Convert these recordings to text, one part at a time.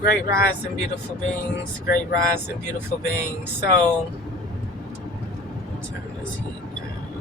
Great rising, beautiful beings. Great rising, beautiful beings. So, turn this heat down.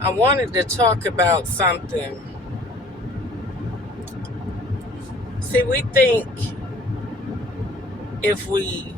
I wanted to talk about something. See, we think if we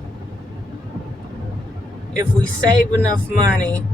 save enough money,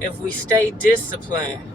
if we stay disciplined,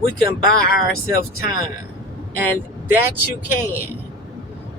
we can buy ourselves time. And that you can.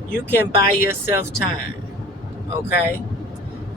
You can buy yourself time. Okay?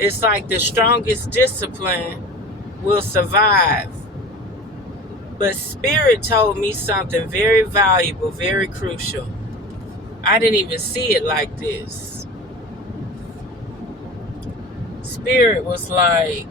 It's like the strongest discipline will survive. But Spirit told me something very valuable, very crucial. I didn't even see it like this. Spirit was like,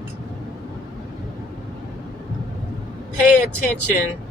pay attention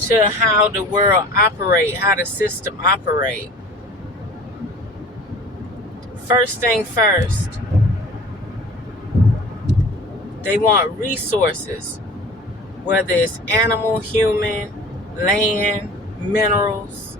to how the world operates, how the system operates. First thing first, they want resources, whether it's animal, human, land, minerals.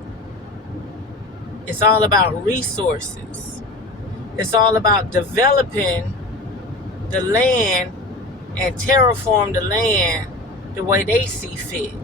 It's all about resources. It's all about developing the land and terraform the land the way they see fit.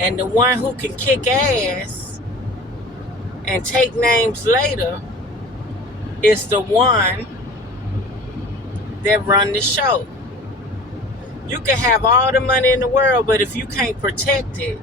And the one who can kick ass and take names later is the one that run the show. You can have all the money in the world, but if you can't protect it,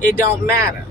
it don't matter.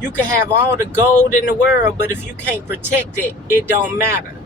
You can have all the gold in the world, but if you can't protect it, it don't matter.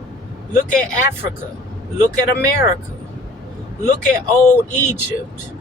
Look at Africa. Look at America. Look at old Egypt.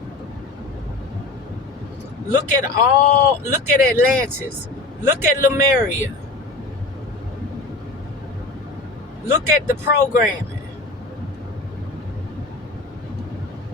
Look at Atlantis. Look at Lemuria. Look at the programming.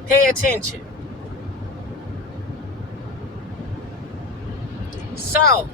Pay attention. So,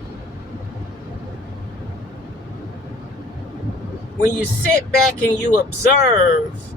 when you sit back and you observe,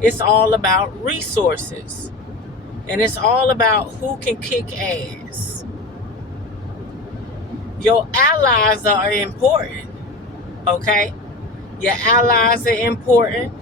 it's all about resources. And it's all about who can kick ass. Your allies are important, okay? Your allies are important.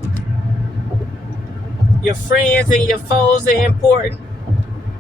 Your friends and your foes are important.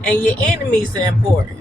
And your enemies are important.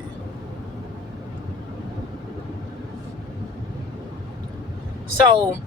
So,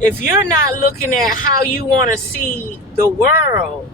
if you're not looking at how you want to see the world,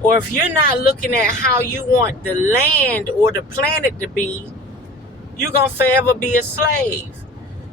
or if you're not looking at how you want the land or the planet to be, you're going to forever be a slave.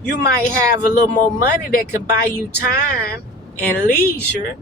You might have a little more money that could buy you time and leisure,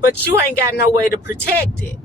but you ain't got no way to protect it.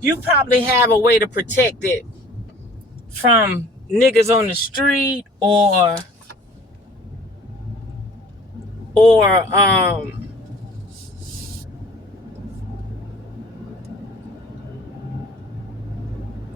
You probably have a way to protect it from niggas on the street or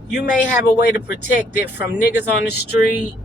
you may have a way to protect it from niggas on the street,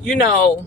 you know,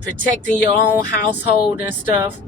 protecting your own household and stuff.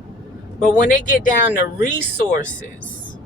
But when they get down to resources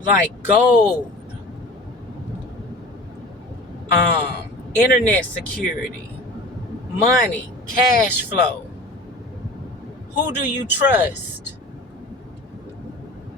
like gold, internet security, money, cash flow, who do you trust?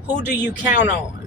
Who do you count on?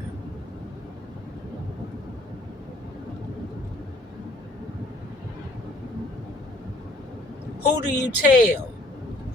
Who do you tell?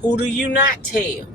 Who do you not tell?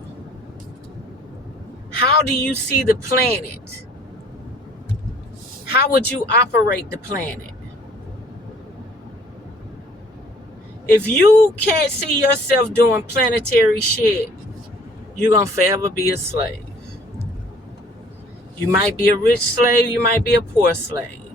How do you see the planet? How would you operate the planet? If you can't see yourself doing planetary shit, you're going to forever be a slave. You might be a rich slave, you might be a poor slave,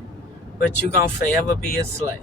but you're going to forever be a slave.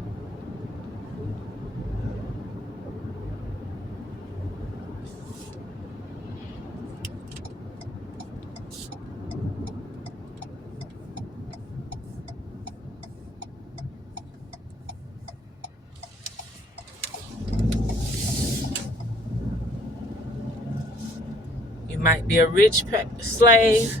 You might be a rich slave.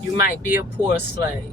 You might be a poor slave.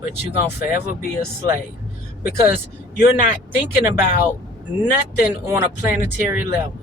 But you're going to forever be a slave. Because you're not thinking about nothing on a planetary level.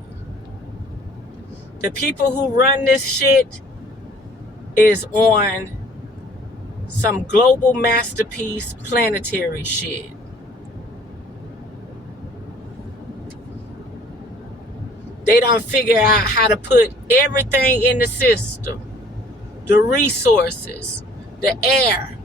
The people who run this shit is on some global masterpiece planetary shit. They don't figure out how to put everything in the system. The resources, the air,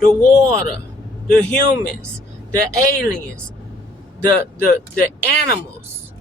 the water, the humans, the aliens, the animals.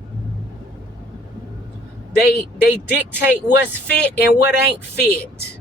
They dictate what's fit and what ain't fit.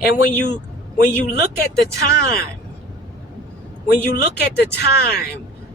And when you look at the time,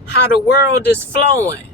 how the world is flowing,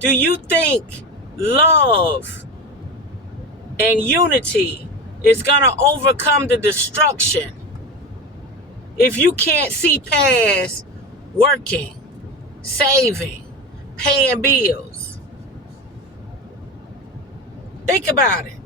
do you think love and unity is going to overcome the destruction if you can't see past working, saving, paying bills? Think about it.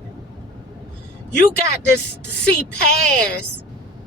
You got to see past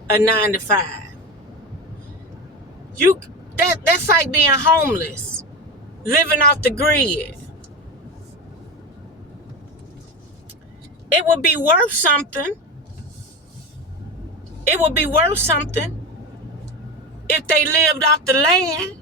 a 9 to 5. That's like being homeless, living off the grid. It would be worth something. It would be worth something if they lived off the land.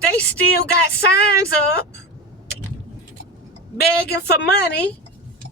They still got signs up begging for money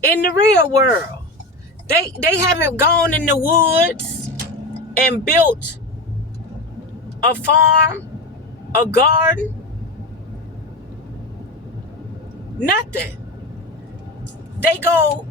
in the real world. They haven't gone in the woods and built a farm, a garden, nothing. They go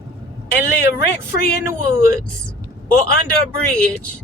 and live rent-free in the woods or under a bridge.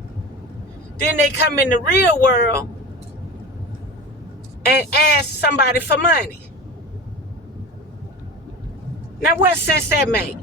Then they come in the real world and ask somebody for money. Now, what sense that make?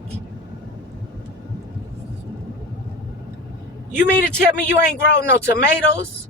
You mean to tell me you ain't grown no tomatoes?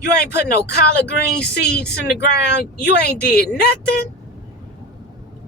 You ain't put no collard green seeds in the ground? You ain't did nothing?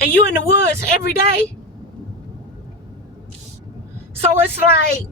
And you in the woods every day? So it's like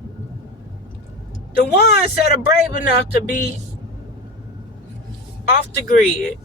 the ones that are brave enough to be off the grid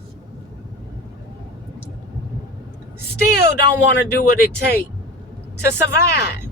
still don't want to do what it takes to survive.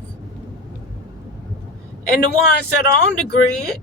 And the ones that are on the grid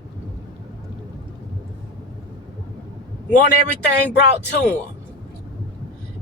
want everything brought to them.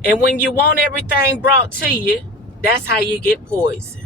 And when you want everything brought to you, that's how you get poisoned.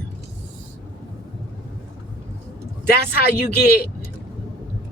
That's how you get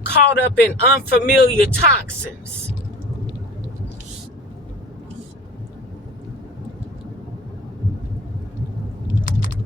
caught up in unfamiliar toxins.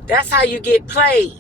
That's how you get played.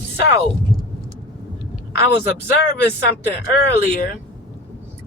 So, I was observing something earlier,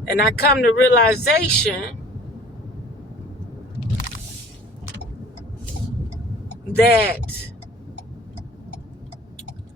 and I come to realization that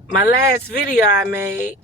my last video I made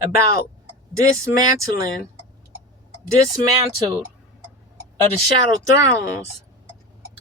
about dismantled of the shadow thrones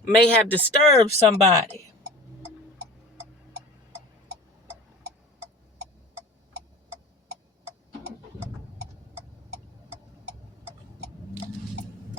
may have disturbed somebody.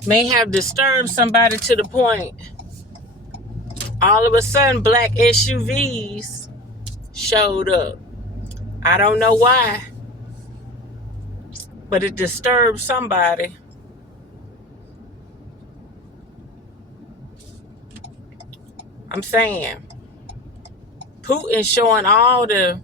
May have disturbed somebody to the point all of a sudden black SUVs showed up. I don't know why, but it disturbed somebody. I'm saying Putin showing all the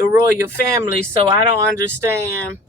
royal family, so I don't understand.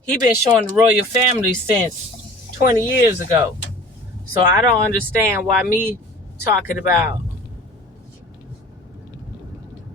He been showing the royal family since 20 years ago. So I don't understand why me talking about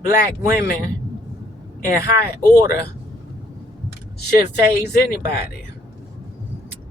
black women in high order should faze anybody.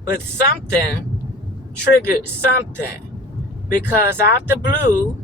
But something triggered something, because out the blue,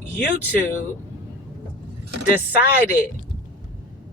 YouTube decided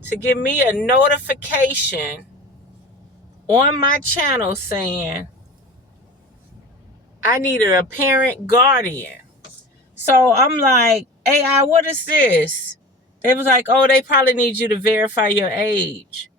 to give me a notification on my channel saying I needed a parent guardian. So I'm like, AI, what is this? They was like, oh, they probably need you to verify your age.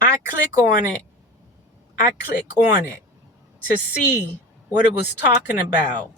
I click on it to see what it was talking about.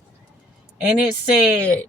And it said,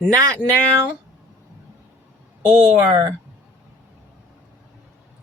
not now, or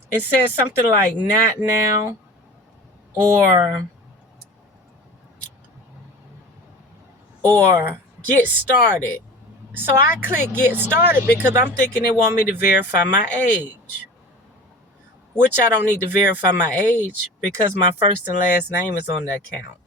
it said something like not now, or get started. So I click get started because I'm thinking they want me to verify my age, which I don't need to verify my age because my first and last name is on the account.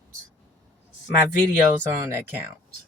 My videos are on the account.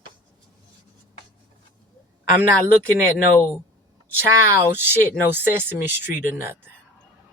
I'm not looking at no child shit, no Sesame Street or nothing.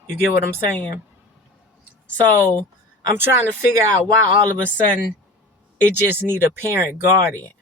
You get what I'm saying? So I'm trying to figure out why all of a sudden it just need a parent guardian.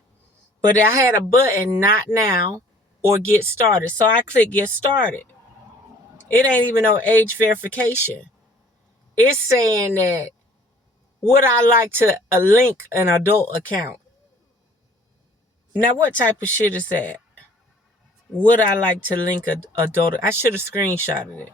But I had a button, not now, or get started. So I click get started. It ain't even no age verification. It's saying that would I like to link an adult account? Now, what type of shit is that? Would I like to link a adult? I should have screenshotted it.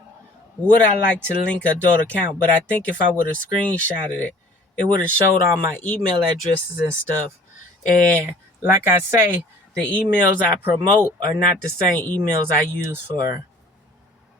Would I like to link a adult account? But I think if I would have screenshotted it, it would have showed all my email addresses and stuff. And like I say, the emails I promote are not the same emails I use for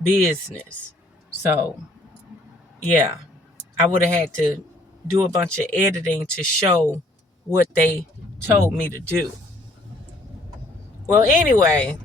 business. So, yeah, I would have had to do a bunch of editing to show what they told me to do. Well, anyway,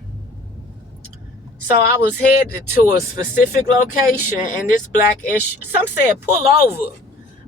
so I was headed to a specific location, and this black ish, some said pull over.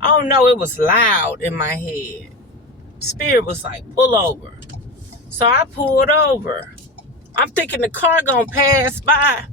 I don't know, it was loud in my head. Spirit was like, pull over. So I pulled over. I'm thinking the car gonna pass by.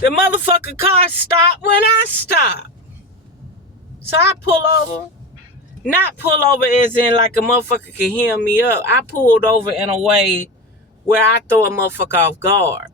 The motherfucking car stopped when I stopped. So I pull over. Not pull over as in like a motherfucker can hear me up. I pulled over in a way where I throw a motherfucker off guard.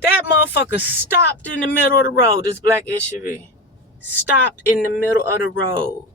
That motherfucker stopped in the middle of the road, this black SUV. Stopped in the middle of the road.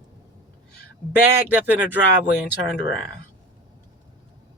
Bagged up in a driveway and turned around.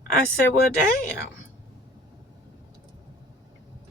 I said, well, damn.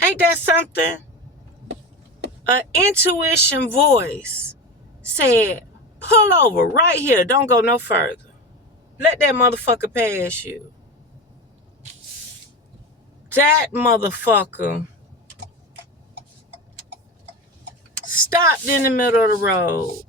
Ain't that something? An intuition voice said, pull over right here. Don't go no further. Let that motherfucker pass you. That motherfucker stopped in the middle of the road.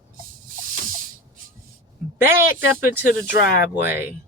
Backed up into the driveway.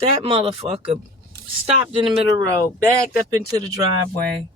That motherfucker stopped in the middle of the road, backed up into the driveway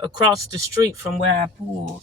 across the street from where I pulled,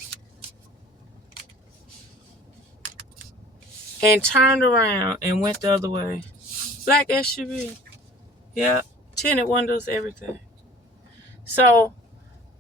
and turned around and went the other way. Black SUV. Yeah, tinted windows, everything. So,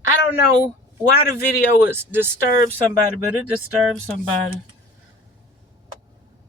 I don't know why the video would disturb somebody, but it disturbed somebody.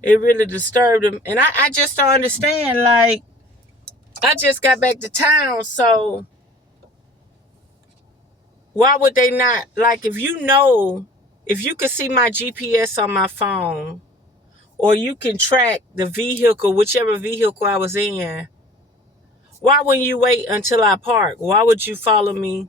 It really disturbed them. And I just don't understand, like, I just got back to town, so why would they not? Like, if you could see my GPS on my phone, or you can track the vehicle, whichever vehicle I was in, why wouldn't you wait until I park? Why would you follow me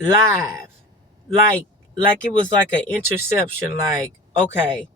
live? Like it was like an interception, like, okay,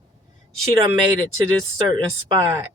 she done made it to this certain spot.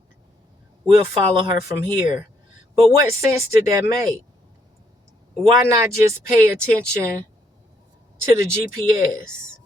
We'll follow her from here. But what sense did that make? Why not just pay attention to the GPS?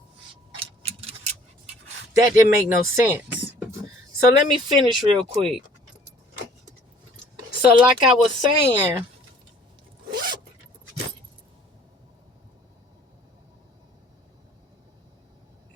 That didn't make no sense. So let me finish real quick. So like I was saying,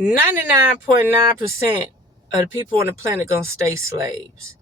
99.9% of the people on the planet gonna stay slaves.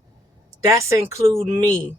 That's include me.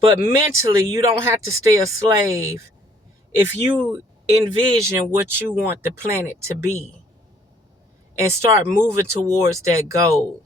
But mentally, you don't have to stay a slave if you envision what you want the planet to be and start moving towards that goal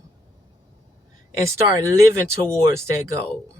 and start living towards that goal,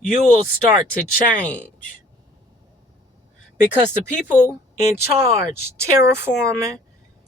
you will start to change. Because the people in charge, terraforming,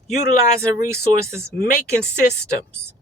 utilizing resources, making systems,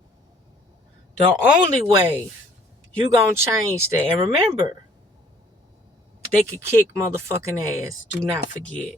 the only way you gonna change that. And remember, they could kick motherfucking ass. Do not forget.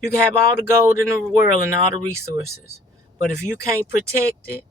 You can have all the gold in the world and all the resources, but if you can't protect it,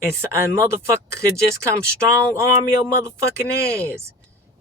and a motherfucker could just come strong arm your motherfucking ass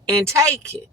and take it,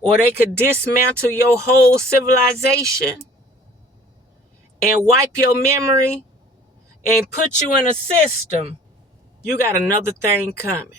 or they could dismantle your whole civilization and wipe your memory and put you in a system, you got another thing coming.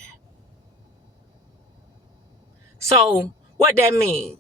So what that mean?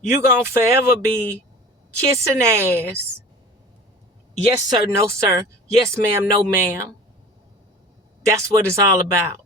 You gonna forever be kissing ass. Yes, sir, no, sir. Yes, ma'am, no, ma'am. That's what it's all about.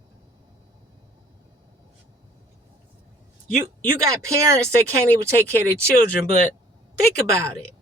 You got parents that can't even take care of their children, but think about it.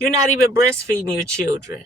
You're not even breastfeeding your children.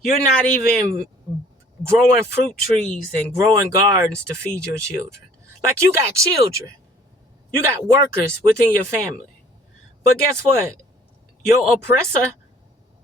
You're not even growing fruit trees and growing gardens to feed your children. Like, you got children. You got workers within your family. But guess what? Your oppressor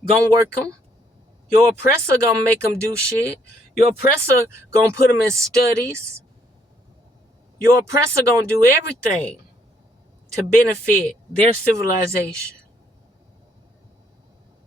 gonna work them. Your oppressor gonna make them do shit. Your oppressor gonna put them in studies. Your oppressor gonna do everything to benefit their civilization,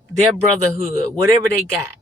their brotherhood, whatever they got.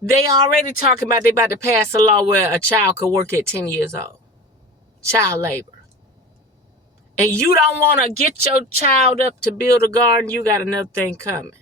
They already talking about they about to pass a law where a child could work at 10 years old. Child labor. And you don't want to get your child up to build a garden, you got another thing coming.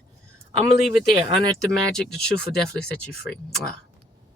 I'm going to leave it there. Unearth the magic. The truth will definitely set you free. Mwah.